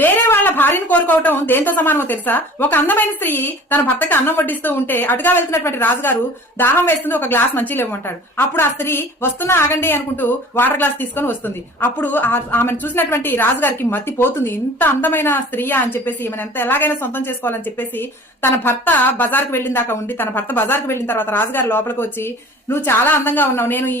వేరే వాళ్ళ భార్యను కోరుకోవటం దేంతో సమానమో తెలుసా? ఒక అందమైన స్త్రీ తన భర్తకి అన్నం వడ్డిస్తూ ఉంటే అటుగా వెళ్తున్నటువంటి రాజుగారు దాహం వేస్తుంది, ఒక గ్లాస్ మంచిలు ఇవ్వమంటాడు. అప్పుడు ఆ స్త్రీ వస్తున్నా ఆగండి అనుకుంటూ వాటర్ గ్లాస్ తీసుకొని వస్తుంది. అప్పుడు ఆమెను చూసినటువంటి రాజుగారికి మతి పోతుంది. ఇంత అందమైన స్త్రీయా అని చెప్పేసి ఈమెను ఎంత ఎలాగైనా సొంతం చేసుకోవాలని చెప్పేసి తన భర్త బజార్కు వెళ్ళిన దాకా ఉండి, తన భర్త బజార్కు వెళ్ళిన తర్వాత రాజుగారు లోపలికి వచ్చి, నువ్వు చాలా అందంగా ఉన్నావు, నేను ఈ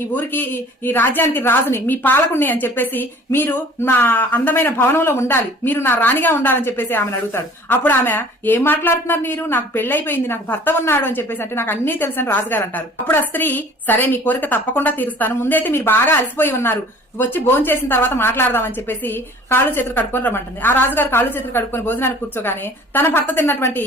ఊరికి ఈ రాజ్యానికి రాజుని, మీ పాలకుణ్ణి అని చెప్పేసి మీరు నా అందమైన భవనంలో ఉండాలి, మీరు నా రాణిగా ఉండాలని చెప్పేసి ఆమెను అడుగుతాడు. అప్పుడు ఆమె, ఏం మాట్లాడుతున్నారు మీరు, నాకు పెళ్ళైపోయింది, నాకు భర్త ఉన్నాడు అని చెప్పేసి అంటే, నాకు అన్ని తెలుసని రాజుగారు అంటారు. అప్పుడు ఆ స్త్రీ, సరే మీ కోరిక తప్పకుండా తీరుస్తాను, ముందైతే మీరు బాగా అలసిపోయి ఉన్నారు, వచ్చి భోజనం చేసిన తర్వాత మాట్లాడదామని చెప్పేసి కాళ్ళు చేతులు కడుక్కొని రమ్మంటుంది. ఆ రాజుగారు కాళ్ళు చేతులు కడుక్కొని భోజనానికి కూర్చోగానే తన భర్త తిన్నటువంటి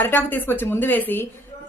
అరిటాకు తీసుకొచ్చి ముందు వేసి,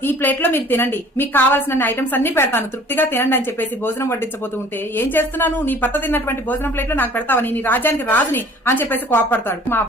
ఈ ప్లేట్ లో మీరు తినండి, మీకు కావాల్సిన ఐటమ్స్ అన్ని పెడతాను, తృప్తిగా తినండి అని చెప్పేసి భోజనం వడ్డించబోతూ ఉంటే, ఏం చేస్తున్నాను, నీ భర్త తిన్నటువంటి భోజనం ప్లేట్ లో నాకు పెడతావని, నీ రాజ్యానికి రాజుని అని చెప్పేసి కోపడతాడు.